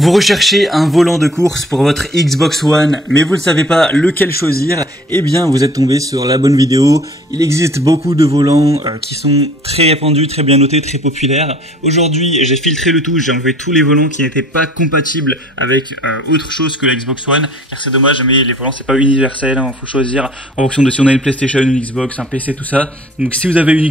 Vous recherchez un volant de course pour votre Xbox One, mais vous ne savez pas lequel choisir, eh bien vous êtes tombé sur la bonne vidéo. Il existe beaucoup de volants qui sont très répandus, très bien notés, très populaires. Aujourd'hui, j'ai filtré le tout, j'ai enlevé tous les volants qui n'étaient pas compatibles avec autre chose que la Xbox One, car c'est dommage, mais les volants c'est pas universel, hein, faut choisir en fonction de si on a une PlayStation, une Xbox, un PC, tout ça. Donc si vous avez une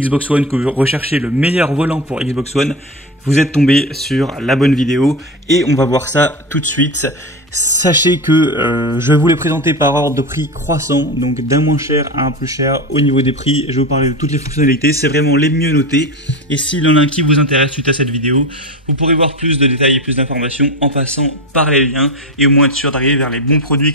Xbox One, que vous recherchez le meilleur volant pour Xbox One, vous êtes tombé sur la bonne vidéo et on va voir ça tout de suite. Sachez que je vais vous les présenter par ordre de prix croissant, donc d'un moins cher à un plus cher au niveau des prix. Je vais vous parler de toutes les fonctionnalités, c'est vraiment les mieux notés. Et s'il y en a un qui vous intéresse suite à cette vidéo, vous pourrez voir plus de détails et plus d'informations en passant par les liens et au moins être sûr d'arriver vers les bons produits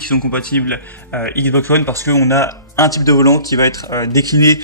qui sont compatibles Xbox One, parce qu'on a un type de volant qui va être décliné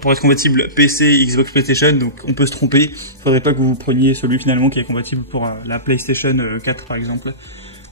pour être compatible PC, Xbox, PlayStation, donc on peut se tromper. Il faudrait pas que vous preniez celui finalement qui est compatible pour la PlayStation 4 par exemple.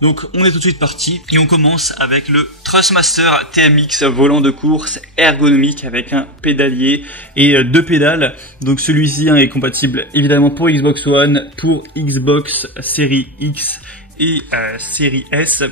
Donc on est tout de suite parti et on commence avec le Thrustmaster TMX volant de course ergonomique avec un pédalier et deux pédales. Donc celui-ci est compatible évidemment pour Xbox One, pour Xbox Series X et Series S.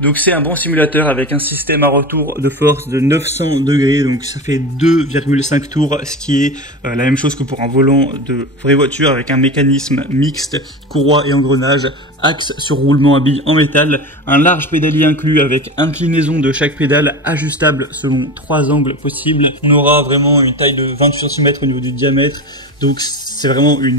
Donc c'est un bon simulateur avec un système à retour de force de 900 degrés, donc ça fait 2,5 tours, ce qui est la même chose que pour un volant de vraie voiture avec un mécanisme mixte, courroie et engrenage, axe sur roulement à billes en métal, un large pédalier inclus avec inclinaison de chaque pédale ajustable selon 3 angles possibles. On aura vraiment une taille de 28 cm au niveau du diamètre, donc c'est vraiment une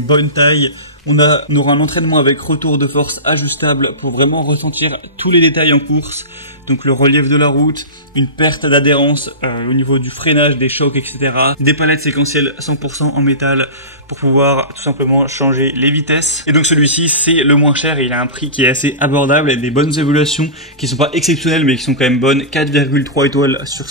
bonne taille. On aura un entraînement avec retour de force ajustable pour vraiment ressentir tous les détails en course. Donc le relief de la route, une perte d'adhérence au niveau du freinage, des chocs, etc. Des palettes séquentielles 100% en métal pour pouvoir tout simplement changer les vitesses. Et donc celui-ci c'est le moins cher et il a un prix qui est assez abordable et des bonnes évaluations qui sont pas exceptionnelles mais qui sont quand même bonnes, 4,3 étoiles sur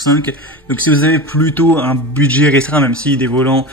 5. Donc si vous avez plutôt un budget restreint, même si des volants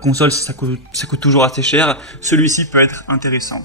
console ça coûte toujours assez cher, celui-ci peut être intéressant.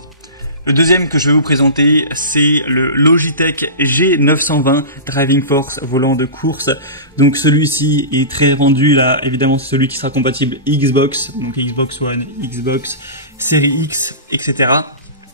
Le deuxième que je vais vous présenter, c'est le Logitech G920 Driving Force volant de course. Donc celui-ci est très vendu là, évidemment c'est celui qui sera compatible Xbox, donc Xbox One, Xbox Series X, etc.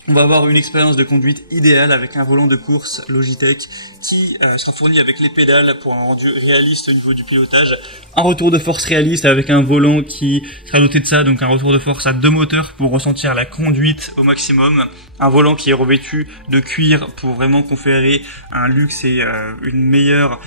On va avoir une expérience de conduite idéale avec un volant de course Logitech qui sera fourni avec les pédales pour un rendu réaliste au niveau du pilotage. Un retour de force réaliste avec un volant qui sera doté de ça, donc un retour de force à 2 moteurs pour ressentir la conduite au maximum. Un volant qui est revêtu de cuir pour vraiment conférer un luxe et un meilleur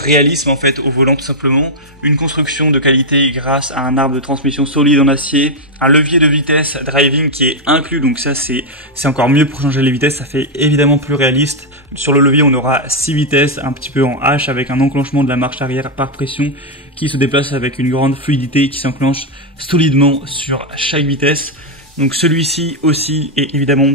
réalisme en fait au volant tout simplement, une construction de qualité grâce à un arbre de transmission solide en acier, un levier de vitesse driving qui est inclus, donc ça c'est encore mieux pour changer les vitesses, ça fait évidemment plus réaliste. Sur le levier on aura 6 vitesses, un petit peu en H avec un enclenchement de la marche arrière par pression qui se déplace avec une grande fluidité qui s'enclenche solidement sur chaque vitesse. Donc celui-ci aussi est évidemment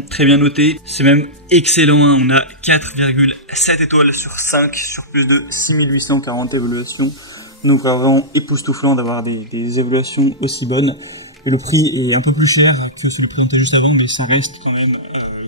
très bien noté, c'est même excellent, on a 4,7 étoiles sur 5 sur plus de 6840 évaluations. Donc vraiment époustouflant d'avoir des évaluations aussi bonnes. Et le prix est un peu plus cher que celui présenté juste avant, mais ça reste quand même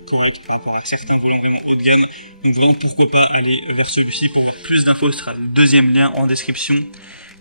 correct par rapport à certains volants vraiment haut de gamme. Donc vraiment pourquoi pas aller vers celui-ci. Pour voir plus d'infos, ce sera le deuxième lien en description.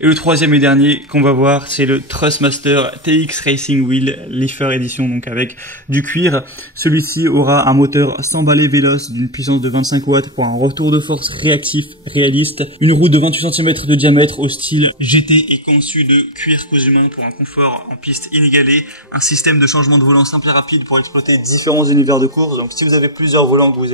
Et le troisième et dernier qu'on va voir, c'est le Thrustmaster TX Racing Wheel Leafer Edition, donc avec du cuir. Celui-ci aura un moteur 100 balais véloce d'une puissance de 25 watts pour un retour de force réactif réaliste. Une roue de 28 cm de diamètre au style GT et conçue de cuir cousu main pour un confort en piste inégalé. Un système de changement de volant simple et rapide pour exploiter différents univers de course. Donc si vous avez plusieurs volants que vous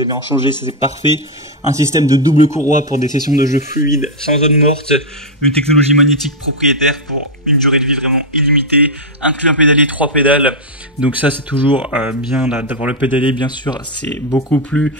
aimez en changer, c'est parfait. Un système de double courroie pour des sessions de jeu fluides sans zone morte, une technologie magnétique propriétaire pour une durée de vie vraiment illimitée, inclut un pédalier 3 pédales, donc ça c'est toujours bien d'avoir le pédalier, bien sûr c'est beaucoup plus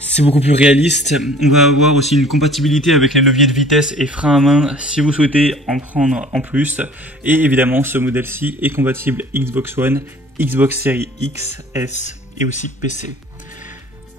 réaliste. On va avoir aussi une compatibilité avec les leviers de vitesse et frein à main si vous souhaitez en prendre en plus, et évidemment ce modèle-ci est compatible Xbox One, Xbox Series X, S et aussi PC.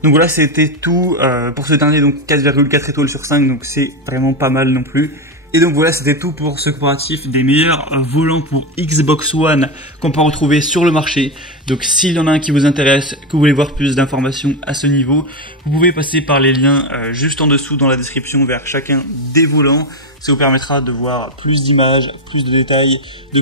Donc voilà, c'était tout pour ce dernier, donc 4,4 étoiles sur 5, donc c'est vraiment pas mal non plus. Et donc voilà, c'était tout pour ce comparatif des meilleurs volants pour Xbox One qu'on peut retrouver sur le marché. Donc s'il y en a un qui vous intéresse, que vous voulez voir plus d'informations à ce niveau, vous pouvez passer par les liens juste en dessous dans la description vers chacun des volants. Ça vous permettra de voir plus d'images, plus de détails, de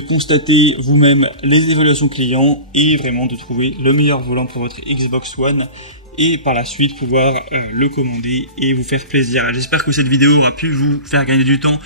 constater vous-même les évaluations clients et vraiment de trouver le meilleur volant pour votre Xbox One. Et par la suite pouvoir le commander et vous faire plaisir. J'espère que cette vidéo aura pu vous faire gagner du temps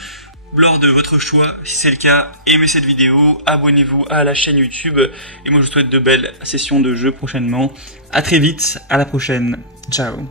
lors de votre choix. Si c'est le cas, aimez cette vidéo, abonnez-vous à la chaîne YouTube et moi je vous souhaite de belles sessions de jeu prochainement. À très vite, à la prochaine, ciao.